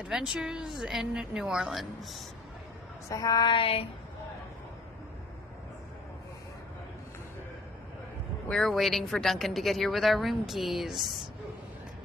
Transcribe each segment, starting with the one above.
Adventures in New Orleans. Say hi. We're waiting for Duncan to get here with our room keys.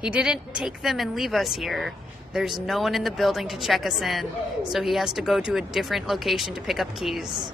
He didn't take them and leave us here. There's no one in the building to check us in, so he has to go to a different location to pick up keys.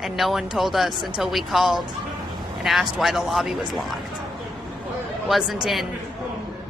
And no one told us until we called and asked why the lobby was locked.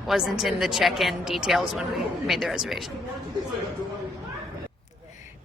Wasn't in the check-in details when we made the reservation.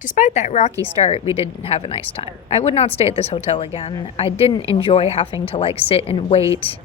Despite that rocky start, we did have a nice time. I would not stay at this hotel again. I didn't enjoy having to sit and wait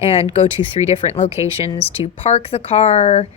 and go to 3 different locations to park the car,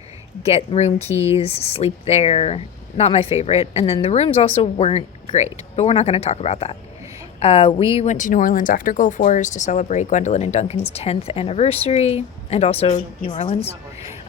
get room keys, sleep there. Not my favorite. And then the rooms also weren't great, but we're not going to talk about that. We went to New Orleans after Gulf Wars to celebrate Gwendolyn and Duncan's 10th anniversary, and also New Orleans.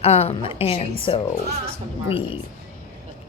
And so we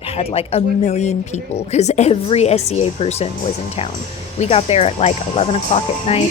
had 1 million people because every SCA person was in town. We got there at 11 o'clock at night,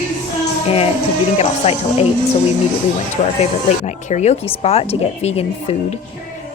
and because we didn't get off site till 8, so we immediately went to our favorite late night karaoke spot to get vegan food.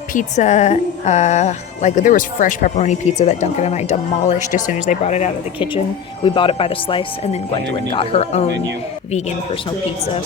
Pizza, there was fresh pepperoni pizza that Duncan and I demolished as soon as they brought it out of the kitchen. We bought it by the slice, and then Gwendolyn got her own vegan personal pizza.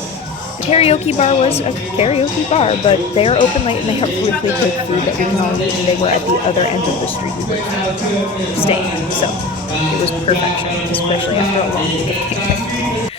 The karaoke bar was a karaoke bar, but they are open late and they have really good food that we can all eat, and they were at the other end of the street we were staying, so it was perfection, especially after a long week of camping.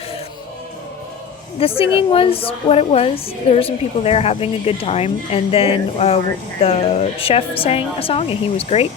The singing was what it was. There were some people there having a good time, and then the chef sang a song, and he was great,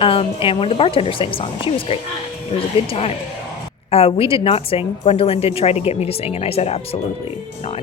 and one of the bartenders sang a song, and she was great. It was a good time. We did not sing. Gwendolyn did try to get me to sing, and I said absolutely not.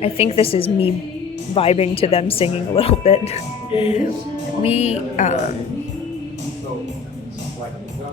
I think this is me vibing to them singing a little bit.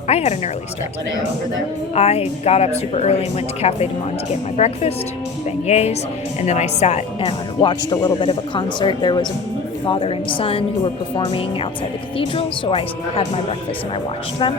I had an early start today over there. I got up super early and went to Cafe Du Monde to get my breakfast, beignets, and then I sat and watched a little bit of a concert. There was a father and son who were performing outside the cathedral, so I had my breakfast and I watched them.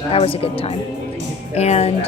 That was a good time. And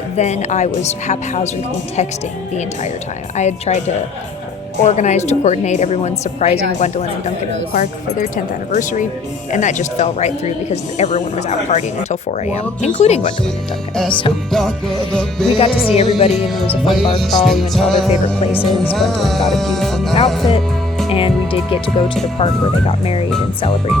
then I was haphazardly texting the entire time. I had tried to organize to coordinate everyone surprising Gwendolyn and Duncan in the park for their 10th anniversary, and that just fell right through because everyone was out partying until 4 a.m., including Gwendolyn and Duncan. So we got to see everybody, and it was a fun bar crawl. We went to all their favorite places. Gwendolyn got a beautiful new outfit, and we did get to go to the park where they got married and celebrate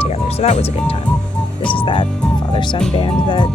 together, so that was a good time. This is that father-son band that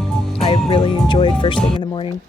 I really enjoyed first thing in the morning.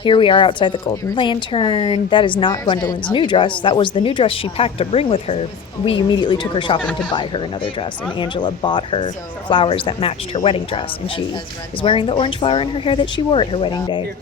Here we are outside the Golden Lantern. That is not Gwendolyn's new dress. That was the new dress she packed to bring with her. We immediately took her shopping to buy her another dress, and Angela bought her flowers that matched her wedding dress, and she is wearing the orange flower in her hair that she wore at her wedding day.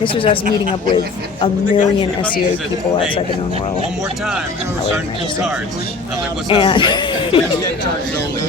This was us meeting up with 1 million SCA people outside the known world. One more time. Starting to cards. And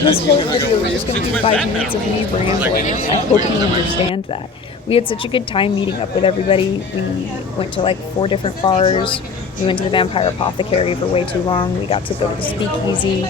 this whole video is just going to be 5 minutes of me rambling. I hope you understand that. We had such a good time meeting up with everybody. We went to 4 different bars. We went to the Vampire Apothecary for way too long. We got to go to the Speakeasy.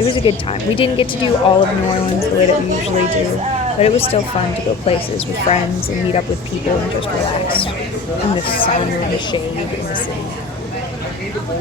It was a good time. We didn't get to do all of New Orleans the way that we usually do, but it was still fun to go places with friends and meet up with people and just relax in the sun or in the shade in the city.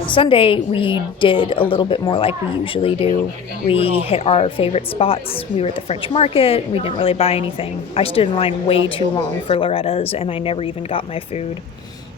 Sunday, we did a little bit more like we usually do. We hit our favorite spots. We were at the French Market. We didn't really buy anything. I stood in line way too long for Loretta's, and I never even got my food.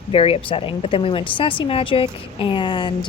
Very upsetting. But then we went to Sassy Magic and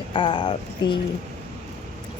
the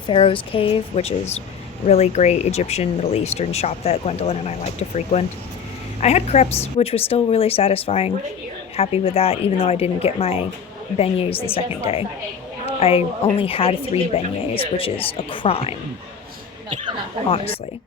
Pharaoh's Cave, which is really great Egyptian, Middle Eastern shop that Gwendolyn and I like to frequent. I had crepes, which was still really satisfying. Happy with that, even though I didn't get my beignets the second day. I only had 3 beignets, which is a crime, honestly.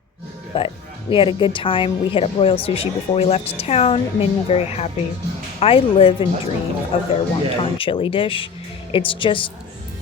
But we had a good time. We hit up Royal Sushi before we left town. It made me very happy. I live and dream of their wonton chili dish. It's just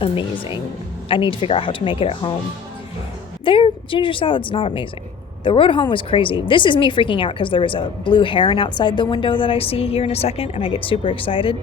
amazing. I need to figure out how to make it at home. Their ginger salad's not amazing. The road home was crazy. This is me freaking out because there was a blue heron outside the window that I see here in a second, and I get super excited.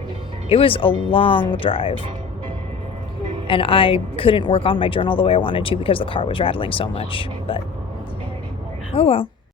It was a long drive, and I couldn't work on my journal the way I wanted to because the car was rattling so much, but oh well.